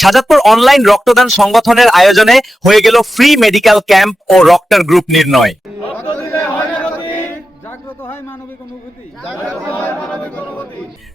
Shahzadpur online রক্তদান সংগঠনের আয়োজনে হয়ে গেল ফ্রি মেডিকেল ক্যাম্প ও রক্তের গ্রুপ নির্ণয়।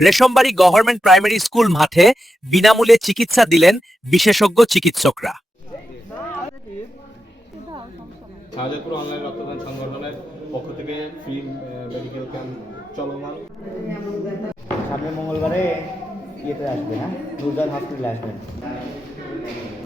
রেশমবাড়ী গভর্নমেন্ট প্রাইমারি স্কুল মাঠে বিনামূল্যে চিকিৎসা দিলেন বিশেষজ্ঞ চিকিৎসকরা। শাহজাদপুর অনলাইন রক্তদান সংগঠনের পক্ষ থেকে ফ্রি মেডিকেল ক্যাম্প চলমান। সামনের মঙ্গলবারে ইয়েতে আসবেন, হ্যাঁ, নুরজাহান হসপিটালে আসবেন।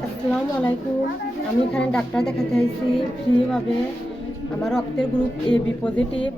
আসসালামু আলাইকুম। আমি এখানে ডাক্তার দেখাতে আইছি ফ্রিভাবে। আমার রক্তের গ্রুপ AB পজিটিভ।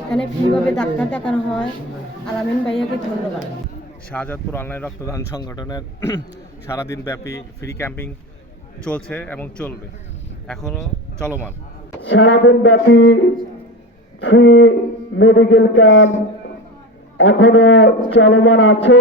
এখানে ফ্রিভাবে ডাক্তার দেখানো হয়। আলামিন ভাইয়াকে ধন্যবাদ। শাহজাদপুর অনলাইন রক্তদান সংগঠনের সারাদিন ব্যাপী ফ্রি ক্যাম্পিং চলছে এবং চলবে, এখনো চলমান। সারাদিন ব্যাপী ফ্রি মেডিকেল ক্যাম্প এখনো চলমান আছে।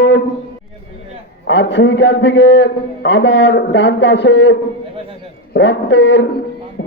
আর ফ্রি ক্যাম্পিংয়ে আমার ডান পাশে রক্তের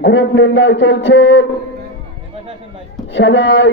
গ্রুপ নির্ণয় চলছে। সবাই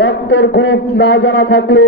রক্তের গ্রুপ না জানা থাকলে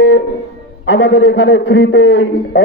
আমাদের এখানে ফ্রিতে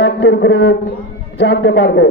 রক্তের গ্রুপ জানতে পারবে।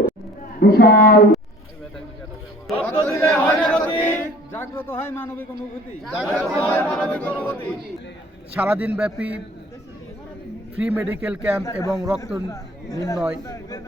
বিশাল জাগ্রত হয় মানবিক অনুভূতি। সারাদিন ব্যাপী ফ্রি মেডিকেল ক্যাম্প এবং রক্ত নির্ণয়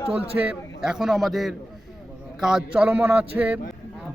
চলছে, এখন আমাদের কাজ চলমান আছে।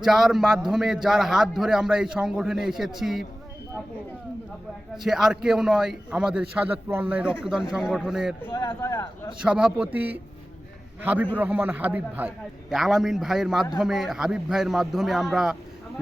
যার মাধ্যমে, যার হাত ধরে আমরা এই সংগঠনে এসেছি, সে আর কেউ নয়, আমাদের শাহজাদপুর অনলাইন রক্তদান সংগঠনের সভাপতি হাবিবুর রহমান হাবিব ভাই। আলামিন ভাইয়ের মাধ্যমে, হাবিব ভাইয়ের মাধ্যমে আমরা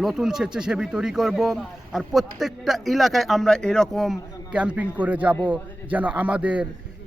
নতুন স্বেচ্ছাসেবী তৈরি করব। আর প্রত্যেকটা এলাকায় আমরা এরকম ক্যাম্পিং করে যাব, যেন আমাদের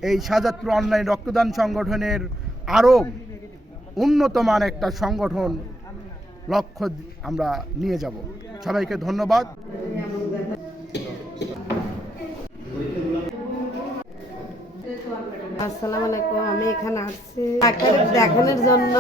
এই শাহজাদপুর অনলাইন রক্তদান সংগঠনের আরও উন্নত মান একটা সংগঠন লক্ষ্য আমরা নিয়ে যাব। সবাইকে ধন্যবাদ। আসসালামু আলাইকুম। আমি এখানে আসছি ডাক্তার দেখানোর জন্য।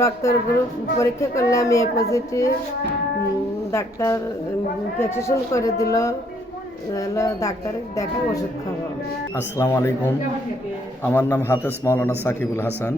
রক্তের গ্রুপ পরীক্ষা করলে আমি A পজিটিভ। ডাক্তার প্রেসক্রিপশন করে দিল, ডাক্তার দেখা ওষুধ খাওয়া। আসসালামু আলাইকুম, আমার নাম হাফেজ মাওলানা সাকিবুল হাসান।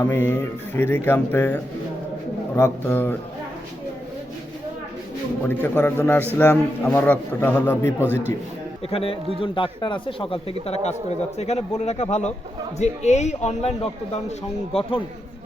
আমি ফ্রি ক্যাম্পে রক্ত পরীক্ষা করার জন্য আসছিলাম। আমার রক্তটা হলো B পজিটিভ। এখানে দুজন ডাক্তার আছে, সকাল থেকে তারা কাজ করে যাচ্ছে। এখানে বলে রাখা ভালো যে এই অনলাইন রক্তদান সংগঠন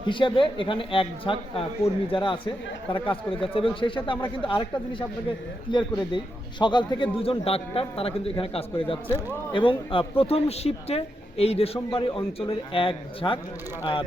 হিসেবে এখানে এক ঝাঁক কর্মী যারা আছে তারা কাজ করে যাচ্ছে। এবং সেই সাথে আমরা কিন্তু আরেকটা জিনিস আপনাকে ক্লিয়ার করে দিই, সকাল থেকে দুজন ডাক্তার তারা কিন্তু এখানে কাজ করে যাচ্ছে। এবং প্রথম শিফটে এই রেশমবাড়ি অঞ্চলের এক ঝাঁক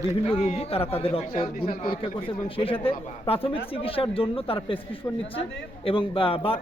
বিভিন্ন রোগী তারা তাদের রক্ত গ্রুপ পরীক্ষা করছে এবং সেই সাথে প্রাথমিক চিকিৎসার জন্য তারা প্রেসক্রিপশন নিচ্ছে এবং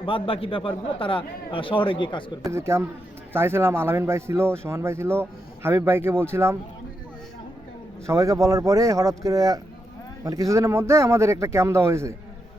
বাদ বাকি ব্যাপারগুলো তারা শহরে গিয়ে কাজ করবে। যে ক্যাম্প চাইছিলাম, আলামিন ভাই ছিল, সোহান ভাই ছিল, হাবিব ভাইকে বলছিলাম, সবাইকে বলার পরে হঠাৎ করে মানে কিছুদিনের মধ্যে আমাদের একটা ক্যাম্প দেওয়া হয়েছে।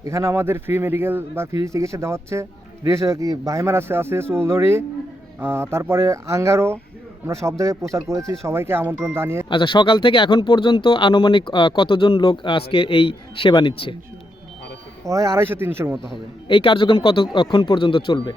এখানে আমাদের ফ্রি মেডিকেল বা ফ্রি চিকিৎসা দেওয়া হচ্ছে। বিশেষ কি ভাইমার আছে চুলদড়ি, তারপরে আঙ্গারও আমরা সব জায়গায় প্রচার করেছি, সবাইকে আমন্ত্রণ জানিয়ে। আচ্ছা, সকাল থেকে এখন পর্যন্ত আনুমানিক কতজন লোক আজকে এই সেবা নিচ্ছে? ওই 250-300 মতো হবে। এই কার্যক্রম কতক্ষণ পর্যন্ত চলবে?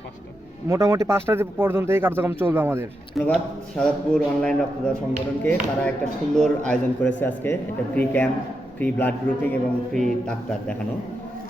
মোটামুটি 5টা পর্যন্ত এই কার্যক্রম চলবে আমাদের। ধন্যবাদ শাহজাদপুর অনলাইন রক্তদান সংগঠনকে, তারা একটা সুন্দর আয়োজন করেছে আজকে, একটা free camp, free blood grouping এবং ফ্রি ডাক্তার দেখানো।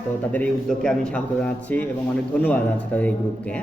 তো তাদের এই উদ্যোগকে আমি স্বাগত জানাচ্ছি এবং অনেক ধন্যবাদ জানাচ্ছি তাদের এই গ্রুপকে।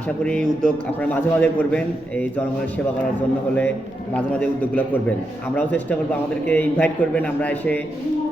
আশা করি এই উদ্যোগ আপনারা মাঝে মাঝে করবেন। এই জনগণের সেবা করার জন্য হলে মাঝে মাঝে উদ্যোগগুলো করবেন। আমরাও চেষ্টা করবো, আমাদেরকে ইনভাইট করবেন, আমরা এসে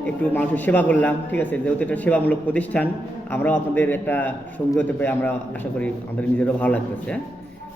একটু মানুষের সেবা করলাম, ঠিক আছে? যেহেতু এটা সেবামূলক প্রতিষ্ঠান, আমরাও আপনাদের একটা সঙ্গী হতে পেরে আমরা আশা করি আমাদের নিজেরও ভালো লাগতেছে।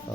তো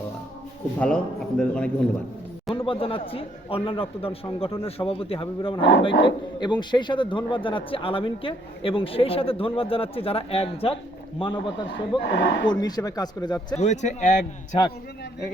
খুব ভালো, আপনাদের অনেক ধন্যবাদ। ধন্যবাদ জানাচ্ছি অনলাইন রক্তদান সংগঠনের সভাপতি হাবিবুর রহমান হাবিব ভাইকে এবং সেই সাথে ধন্যবাদ জানাচ্ছি আলামিনকে এবং সেই সাথে ধন্যবাদ জানাচ্ছি যারা এক ঝাঁক মানবতার সেবক এবং কর্মী হিসেবে কাজ করে যাচ্ছে। রয়েছে এক ঝাঁক,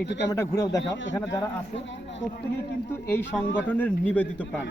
একটু ক্যামেরাটা ঘুরেও দেখাও, এখানে যারা আছে প্রত্যেকেই কিন্তু এই সংগঠনের নিবেদিত প্রাণ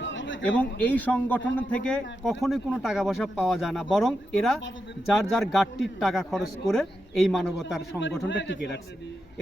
এবং এই সংগঠন থেকে কখনোই কোনো টাকা পয়সা পাওয়া যায় না, বরং এরা যার যার গাট্টির টাকা খরচ করে এই মানবতার সংগঠনটা টিকে রাখছে।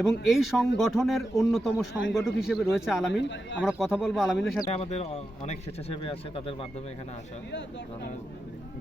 এবং এই সংগঠনের অন্যতম সংগঠক হিসেবে রয়েছে আলামিন। আমরা কথা বলবো আলামিনের সাথে। আমাদের অনেক স্বেচ্ছাসেবী আছে, তাদের মাধ্যমে এখানে আসা,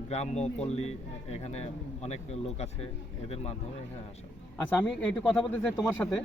গ্রাম্য পল্লী, এখানে অনেক লোক আছে আছে, এদের মাধ্যমে এখানে আসা। আচ্ছা, আমি একটু কথা বলতে চাই তোমার সাথে।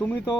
তুমি তো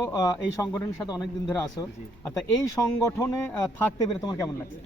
এই সংগঠনের সাথে অনেক দিন ধরে আছো। আচ্ছা, এই সংগঠনে থাকতে পেরে তোমার কেমন লাগছে?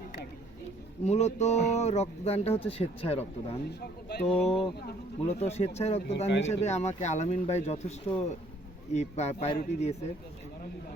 মূলত রক্তদানটা হচ্ছে স্বেচ্ছায় রক্তদান। তো মূলত স্বেচ্ছায় রক্তদান হিসেবে আমাকে আলামিন ভাই যথেষ্ট প্রায়োরিটি দিয়েছে।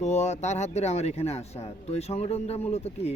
তো তার হাত ধরে আমার এখানে আসা। তো এই সংগঠনটা মূলত কি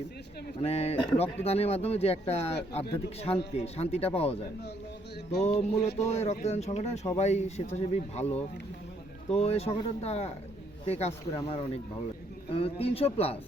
মানে রক্তদানের মাধ্যমে যে একটা আধ্যাত্মিক শান্তিটা পাওয়া যায়। তো মূলত এই রক্তদান সংগঠন সবাই স্বেচ্ছাসেবী ভালো। তো এই সংগঠনটাতে কাজ করে আমার অনেক ভালো লাগে। 300+।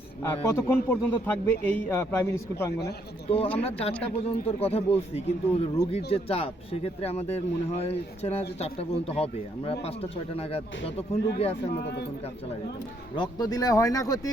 কতক্ষণ পর্যন্ত থাকবে এই প্রাইমারি স্কুল প্রাঙ্গণে? তো আমরা 4টা পর্যন্তর কথা বলছি, কিন্তু রোগীর যে চাপ সেক্ষেত্রে আমাদের মনে হচ্ছে না যে 4টা পর্যন্ত হবে। আমরা 5টা 6টা নাগাদ যতক্ষণ রোগী আছে আমরা ততক্ষণ কাজ চালাই যেতাম। রক্ত দিলে হয় না ক্ষতি,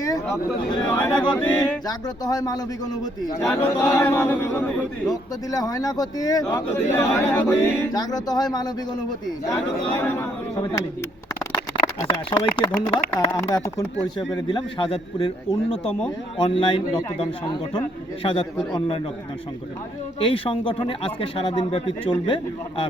জাগ্রত হয় মানবিক অনুভূতি। রক্ত দিলে হয় না ক্ষতি, জাগ্রত হয় মানবিক অনুভূতি। সবাই তালি দিই। আচ্ছা, সবাইকে ধন্যবাদ। আমরা এতক্ষণ পরিচয় করে দিলাম শাহজাদপুরের অন্যতম অনলাইন রক্তদান সংগঠন শাহজাদপুর অনলাইন রক্তদান সংগঠন। এই সংগঠনে আজকে সারাদিন ব্যাপী চলবে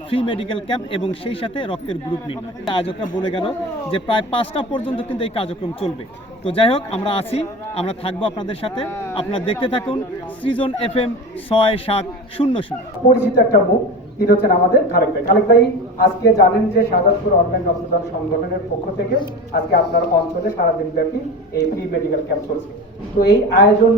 ফ্রি মেডিকেল ক্যাম্প এবং সেই সাথে রক্তের গ্রুপ নির্ণয়। আয়োজকরা বলে গেল যে প্রায় 5টা পর্যন্ত কিন্তু এই কার্যক্রম চলবে। তো যাই হোক, আমরা আছি, আমরা থাকবো আপনাদের সাথে। আপনারা দেখতে থাকুন সৃজন FM 6700। পরিচিত একটা মুখ, তিনি হচ্ছেন আমাদের খালেক ভাই। খালেক ভাই, আজকে জানেন যে শাহজাদপুর অনলাইন রক্তদান সংগঠনের পক্ষ থেকে আজকে আপনার অঞ্চলে সারাদিন ব্যাপী এই ফ্রি মেডিকেল ক্যাম্প চলছে। তো এই আয়োজন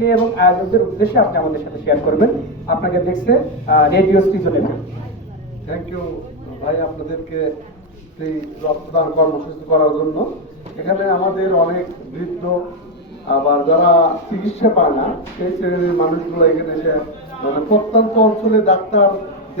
নিয়ে এবং আয়োজকদের উদ্দেশ্যে আপনি আমাদের সাথে শেয়ার করবেন। আপনাকে দেখছে radio Srijan FM। Thank you ভাই আপনাদেরকে এই রক্তদান কর্মসূচি করার জন্য। এখানে আমাদের অনেক বৃদ্ধ আবার যারা চিকিৎসা পায় না সেই শ্রেণীর মানুষগুলো এখানে এসে মানে প্রত্যন্ত অঞ্চলে ডাক্তার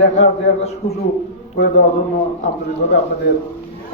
দেখার যে একটা সুযোগ করে দেওয়ার জন্য আন্তরিকভাবে আপনাদের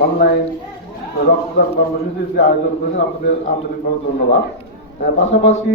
অনলাইন রক্তদান কর্মসূচির যে আয়োজন করেছেন আপনাদের আন্তরিকভাবে ধন্যবাদ। পাশাপাশি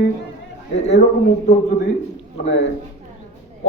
এরকম উদ্যোগ যদি মানে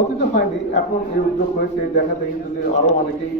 অতীতে হয়নি, এখন এই উদ্যোগ হয়েছে, দেখা দেখি যদি আরো অনেকেই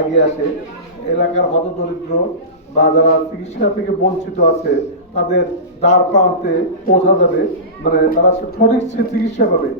এগিয়ে আসে, এলাকার হতদরিদ্র বা যারা চিকিৎসা থেকে বঞ্চিত আছে তাদের দ্বার প্রান্তে পৌঁছা যাবে, মানে তারা সঠিক চিকিৎসা পাবে।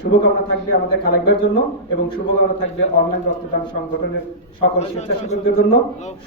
শুভকামনা থাকবে আমাদের খালেক ভাইয়ের জন্য এবং শুভকামনা থাকবে অনলাইন রক্তদান সংগঠনের সকল স্বেচ্ছাসেবকদের জন্য।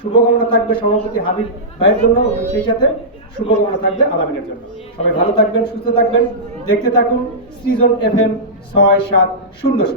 শুভকামনা থাকবে সভাপতি হাবিব ভাইয়ের জন্য এবং সেই সাথে শুভকামনা থাকবে আলামিনের জন্য। সবাই ভালো থাকবেন, সুস্থ থাকবেন, দেখতে থাকুন সৃজন FM 6700।